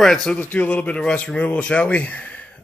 All right, so let's do a little bit of rust removal, shall we?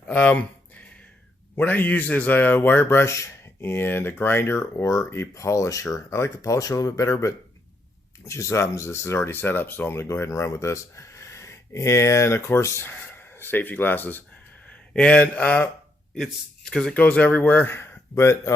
What I use is a wire brush and a grinder or a polisher. I like the polisher a little bit better, but it just happens this is already set up, so I'm going to go ahead and run with this. And of course, safety glasses. And it's because it goes everywhere, but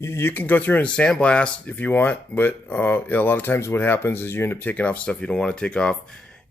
you can go through and sandblast if you want, but a lot of times what happens is you end up taking off stuff you don't want to take off,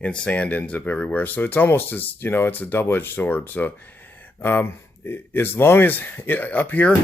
and sand ends up everywhere. So it's almost as, you know, it's a double-edged sword. So as long as up here,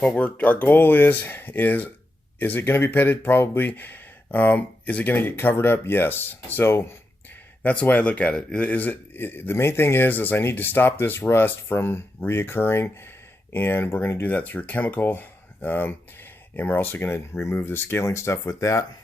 what our goal is it going to be pitted? Probably. Is it going to get covered up? Yes. So that's the way I look at it. The main thing is I need to stop this rust from reoccurring, and we're going to do that through chemical, and we're also going to remove the scaling stuff with that,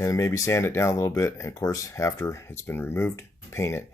and maybe sand it down a little bit, and of course after it's been removed, paint it.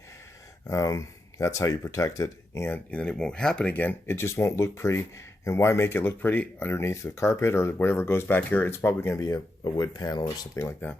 That's how you protect it, and then it won't happen again. It just won't look pretty. And why make it look pretty underneath the carpet or whatever goes back here? It's probably going to be a wood panel or something like that.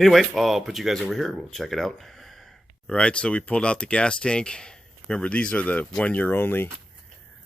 Anyway, I'll put you guys over here. We'll check it out. All right, so we pulled out the gas tank. Remember, these are the 1 year only.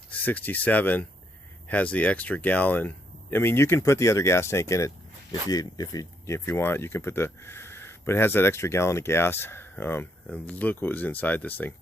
67 has the extra gallon. I mean, you can put the other gas tank in it if you want. You can put but it has that extra gallon of gas. And look what was inside this thing.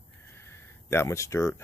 That much dirt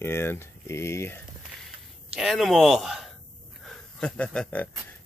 and a animal.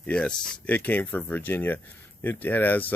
Yes, it came from Virginia. It has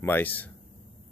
mice.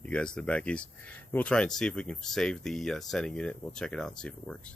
You guys, the backies. We'll try and see if we can save the sending unit. We'll check it out and see if it works.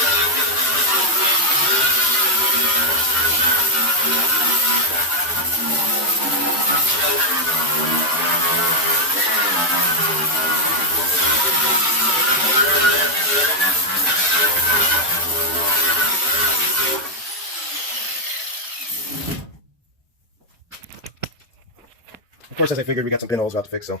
Of course, as I figured, we got some pinholes about to fix, so I'll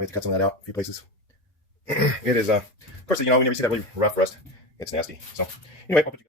have to cut some of that out a few places. It is, of course, you know, whenever you see that really rough rust, it's nasty. So, anyway, I'll put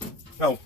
you. Oh.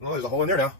Well, there's a hole in there now.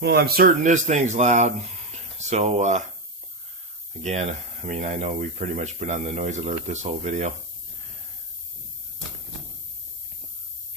Well, I'm certain this thing's loud. So, again, I mean, I know we pretty much put on the noise alert this whole video.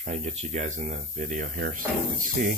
Try to get you guys in the video here so you can see.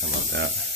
How about that?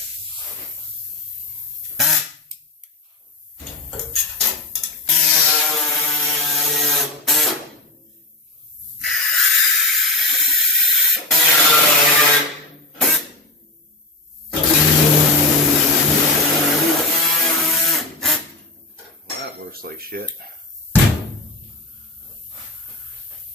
Like shit.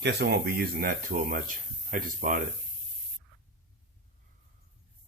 Guess I won't be using that tool much. I just bought it.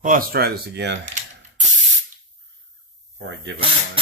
Well, let's try this again before I give it one.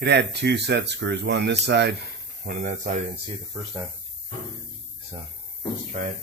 It had 2 set screws, one on this side, one on that side. I didn't see it the first time. So let's try it.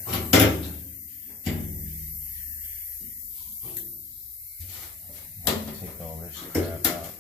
Take all this crap out.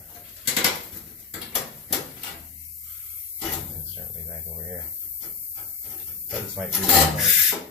And start way back over here. Thought this might be really fun.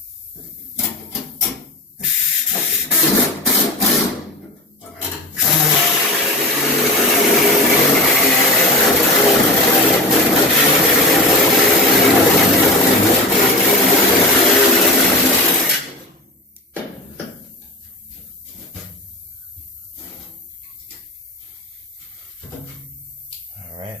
Alright,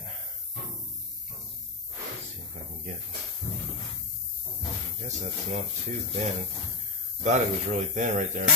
let's see if I can get, I guess that's not too thin. Thought it was really thin right there.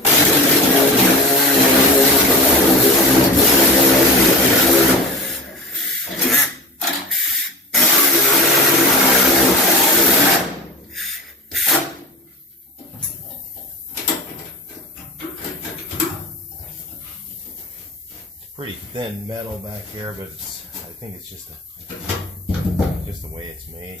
Pretty thin metal back here, but I think it's just the way it's made.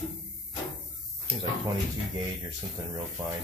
Seems like 22 gauge or something real fine.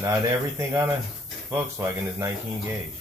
Not everything on a Volkswagen is 19 gauge.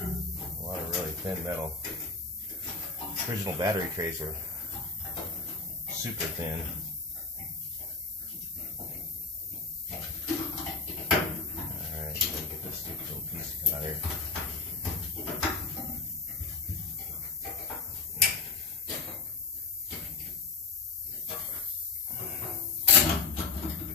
A lot of really thin metal. Original battery trays were super thin. Alright, get this little piece to come out here.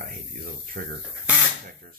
I hate these little trigger connectors.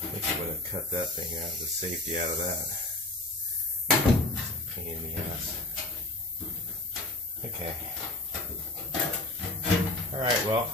I think I'm going to cut that thing out, the safety out of that. Pain in the ass. Okay. Alright, well,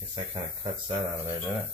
guess that kind of cuts that out of there, didn't it?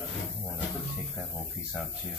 I want to take that whole piece out too.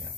Yeah.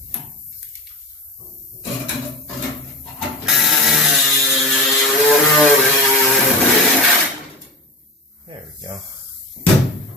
There we go.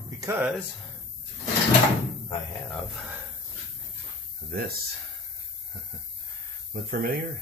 Because I have this. Look familiar?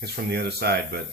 It's from the other side, but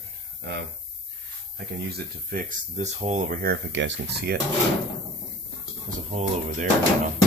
I can use it to fix this hole over here if you guys can see it. There's a hole over there now. I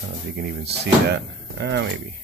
don't know if you can even see that. Maybe.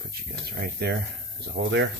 Put you guys right there. There's a hole there.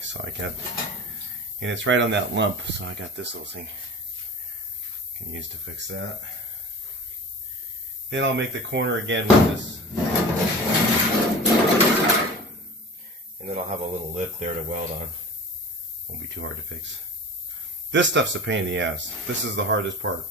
So I got, and it's right on that lump, so I got this little thing I can use to fix that. Then I'll make the corner again with this. And then I'll have a little lip there to weld on. Won't be too hard to fix. This stuff's a pain in the ass. This is the hardest part,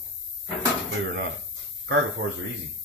believe it or not. Cargo floors are easy.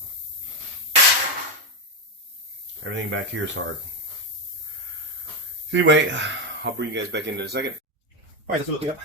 Everything back here is hard. Anyway, I'll bring you guys back in a second. Alright, let's look it up.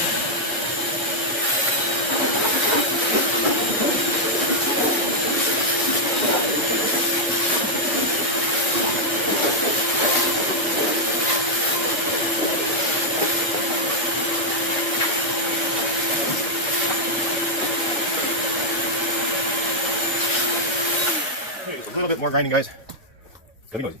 A little bit more grinding, guys. It's gonna be noisy.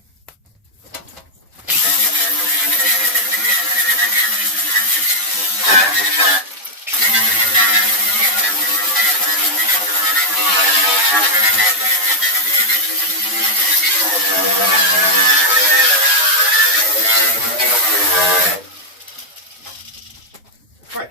Alright,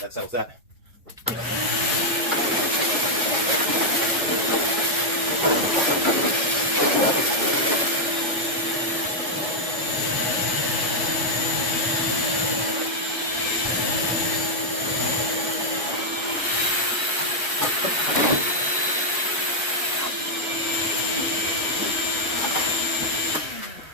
that settles that.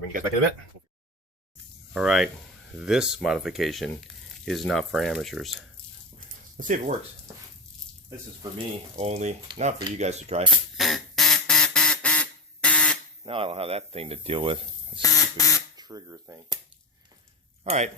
I'll bring you guys back in a minute. All right, this modification is not for amateurs. Let's see if it works. This is for me only, not for you guys to try. Now I don't have that thing to deal with. This stupid trigger thing. All right,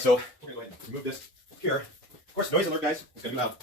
so we're gonna go ahead and remove this here. Of course, noise alert, guys. It's gonna be loud.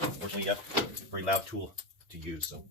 Unfortunately, yeah, it's a very loud tool to use, so.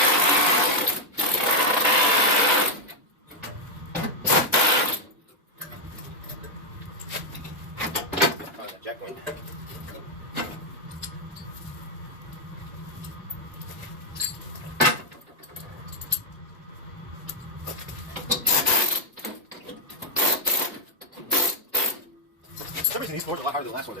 For some reason, these floors are a lot harder than the last ones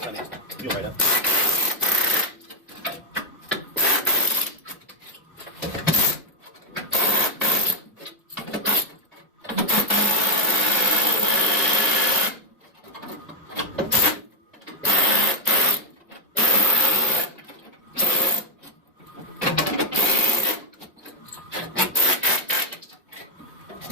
I did. Feel right up.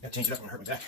Gotta change it up when it hurt my back.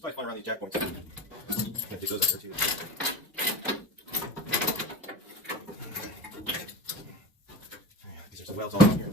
Probably fly around these jack points. Gotta take those out there too. These are some welds all in here.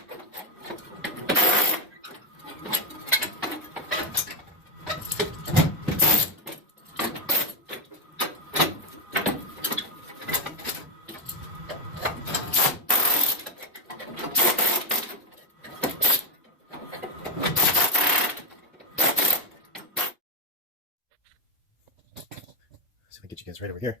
I'll get you guys right over here.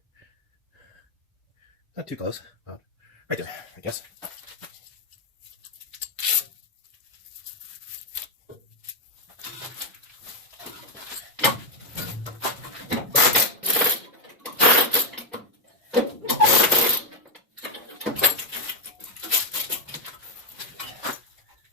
Not too close. Right there, I guess.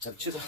Got a chisel.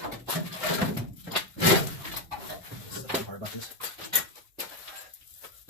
This is the hard about this.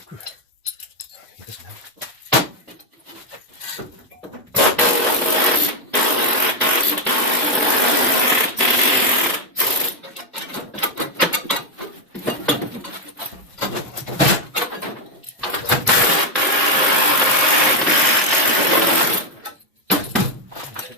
Whew. Get this one out.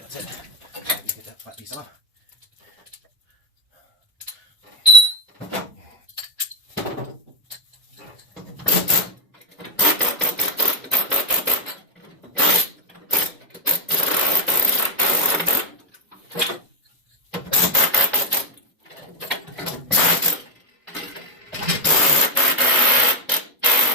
That's it. Get that flat piece off.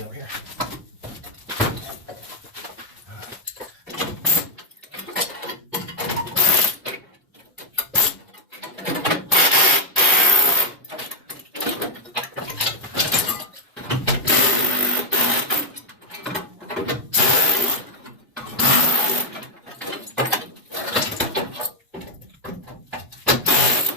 Over here.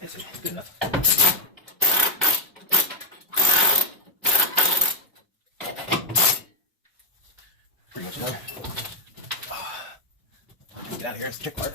That's good enough. Pretty much done. Get out of here, it's the trick part.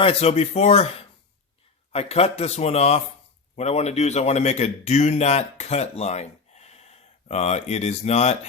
Alright, so before I cut this one off, what I want to do is I want to make a do not cut line. It is not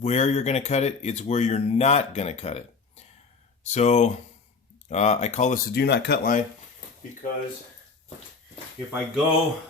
where you're going to cut it, it's where you're not going to cut it. So I call this a do not cut line because if I go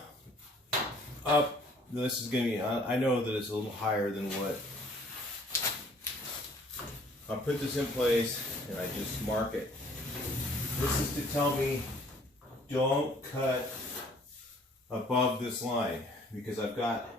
up, this is going to be, I know that it's a little higher than what, I'll put this in place and I just mark it. This is to tell me don't cut above this line because I've got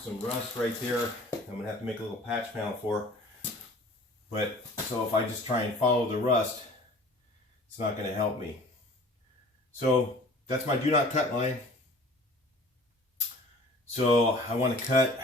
some rust right there I'm going to have to make a little patch panel for. But so if I just try and follow the rust, it's not going to help me. So that's my do not cut line. So I want to cut,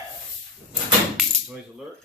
noise alert.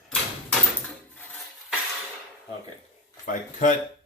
Okay, if I cut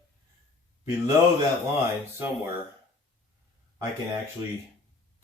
below that line somewhere, I can actually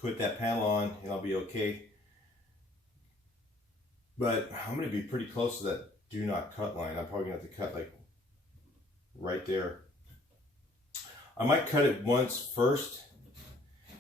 put that panel on and I'll be okay. But I'm going to be pretty close to that do not cut line. I'm probably going to have to cut like right there. I might cut it once first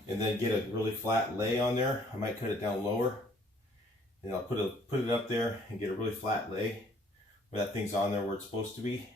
and then get a really flat lay on there. I might cut it down lower and I'll put it up there and get a really flat lay where that thing's on there where it's supposed to be.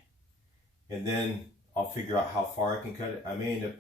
And then I'll figure out how far I can cut it. I may end up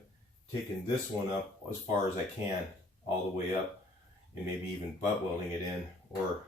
taking this one up as far as I can, all the way up, and maybe even butt welding it in. Or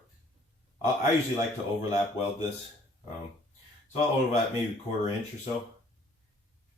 I usually like to overlap weld this. So I'll overlap maybe a 1/4 inch or so,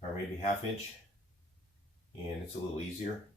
or maybe 1/2 inch, and it's a little easier.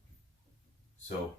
So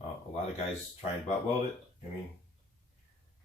a lot of guys try and butt weld it. I mean,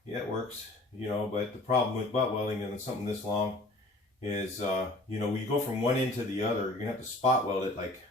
yeah, it works, you know, but the problem with butt welding and something this long is, you know, when you go from one end to the other, you're gonna have to spot weld it like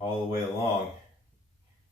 all the way along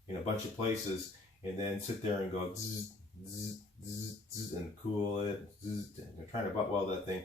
in a bunch of places, and then sit there and go zzz, zzz, zzz, zzz, and cool it. Zzz, and you're trying to butt weld that thing.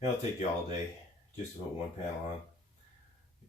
It'll take you all day just to put one panel on.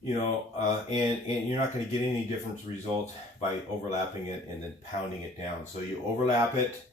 You know, and you're not going to get any different result by overlapping it and then pounding it down. So you overlap it,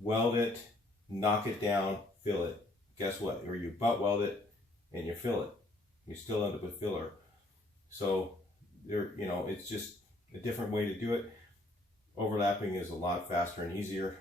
weld it, knock it down, fill it. Guess what? Or you butt weld it and you fill it. You still end up with filler. So there, you know, it's just a different way to do it. Overlapping is a lot faster and easier.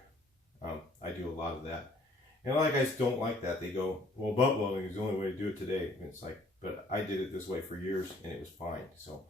I do a lot of that. And a lot of guys don't like that. They go, well, butt welding is the only way to do it today. And it's like, but I did it this way for years and it was fine. So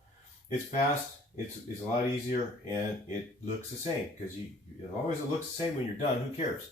it's fast, it's a lot easier, and it looks the same, because as long as it looks the same when you're done, who cares?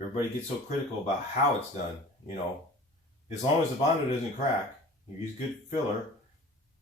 Everybody gets so critical about how it's done, you know. As long as the Bondo doesn't crack, you use good filler,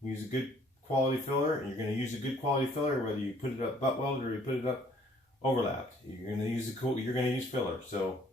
use a good quality filler, and you're going to use a good quality filler whether you put it up butt welded or you put it up overlapped. You're going to use filler. So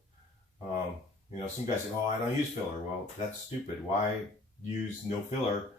you know, some guys say, oh, I don't use filler. Well, that's stupid. Why use no filler?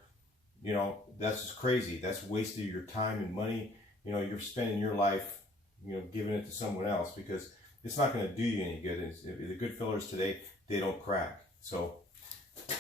You know, that's just crazy. That's wasted your time and money. You know, you're spending your life, you know, giving it to someone else, because it's not going to do you any good. The good fillers today, they don't crack. So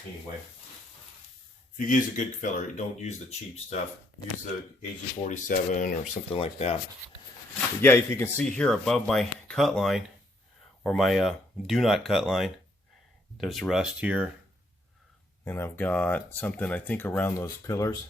anyway, if you use a good filler, don't use the cheap stuff. Use the AG47 or something like that. But yeah, if you can see here above my cut line, or my do not cut line, there's rust here, and I've got something I think around those pillars.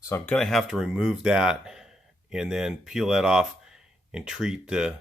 So I'm gonna have to remove that and then peel that off and treat the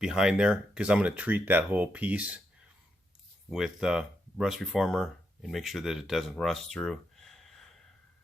behind there, because I'm gonna treat that whole piece with rust reformer and make sure that it doesn't rust through.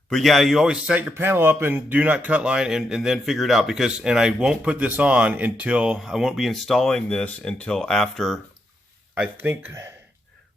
But yeah, you always set your panel up and do not cut line, and then figure it out, because, and I won't put this on until, I won't be installing this until after, I think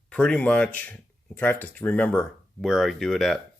pretty much, I'm trying to remember where I do it at.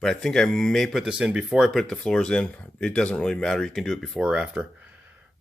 But I think I may put this in before I put the floors in. It doesn't really matter, you can do it before or after.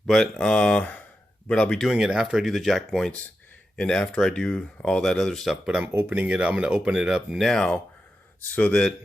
But I'll be doing it after I do the jack points and after I do all that other stuff. But I'm gonna open it up now, so that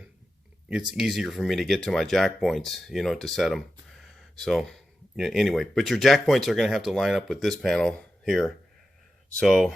it's easier for me to get to my jack points, you know, to set them. So, you know, anyway, but your jack points are going to have to line up with this panel here. So,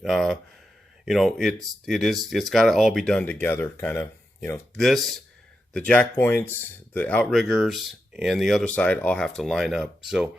you know, it's got to all be done together, kind of, you know, the jack points, the outriggers, and the other side all have to line up. So,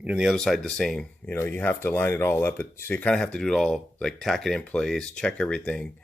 and the other side the same, you know, you have to line it all up. So you kind of have to do it all, like tack it in place, check everything,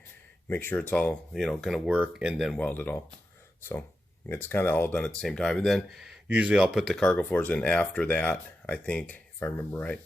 make sure it's all, you know, going to work, and then weld it all. So it's kind of all done at the same time. And then usually I'll put the cargo floors in after that, I think, if I remember right.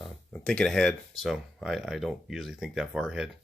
I'm thinking ahead, so I don't usually think that far ahead.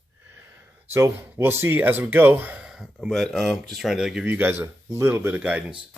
So we'll see as we go, but just trying to give you guys a little bit of guidance.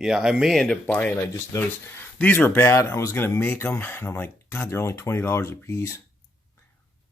Yeah, I may end up buying, I just noticed these were bad. I was going to make them, and I'm like, God, they're only $20 a piece.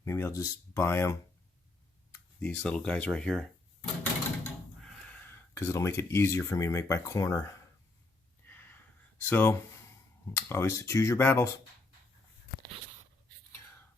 Maybe I'll just buy them. These little guys right here, because it'll make it easier for me to make my corner. So always choose your battles.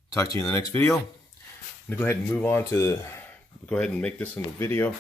Talk to you in the next video. I'm gonna go ahead and move on to go ahead and make this into a video,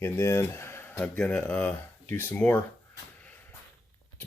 and then I'm gonna do some more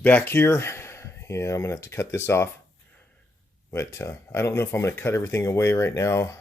back here, and I'm gonna have to cut this off. But I don't know if I'm gonna cut everything away right now.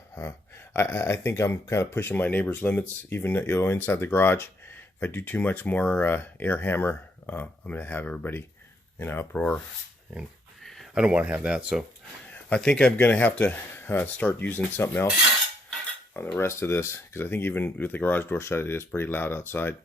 I think I'm kind of pushing my neighbor's limits, even, you know, inside the garage. If I do too much more air hammer, I'm going to have everybody in an uproar, and I don't want to have that. So I think I'm going to have to start using something else on the rest of this, because I think even with the garage door shut, it is pretty loud outside.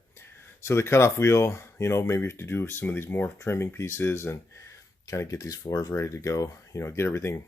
So the cutoff wheel, you know, maybe to do some of these more trimming pieces and kind of get these floors ready to go, you know, get everything.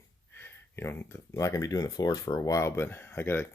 You know, I'm not going to be doing the floors for a while, but I got to,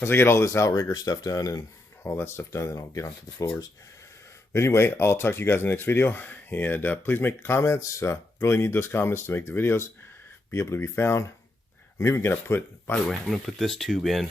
once I get all this outrigger stuff done and all that stuff done, then I'll get onto the floors. But anyway, I'll talk to you guys in the next video, and please make comments. Really need those comments to make the videos be able to be found. I'm even going to put, by the way, I'm going to put this tube in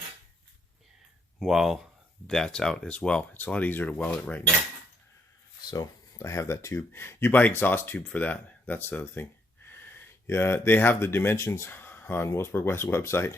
while that's out as well. It's a lot easier to weld it right now. So I have that tube. You buy exhaust tube for that. That's the other thing. Yeah, they have the dimensions on Wolfsburg West website,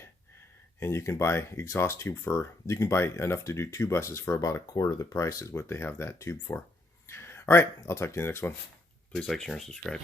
and you can buy exhaust tube for, you can buy enough to do 2 buses for about 1/4 the price is what they have that tube for. All right, I'll talk to you in the next one. Please like, share, and subscribe.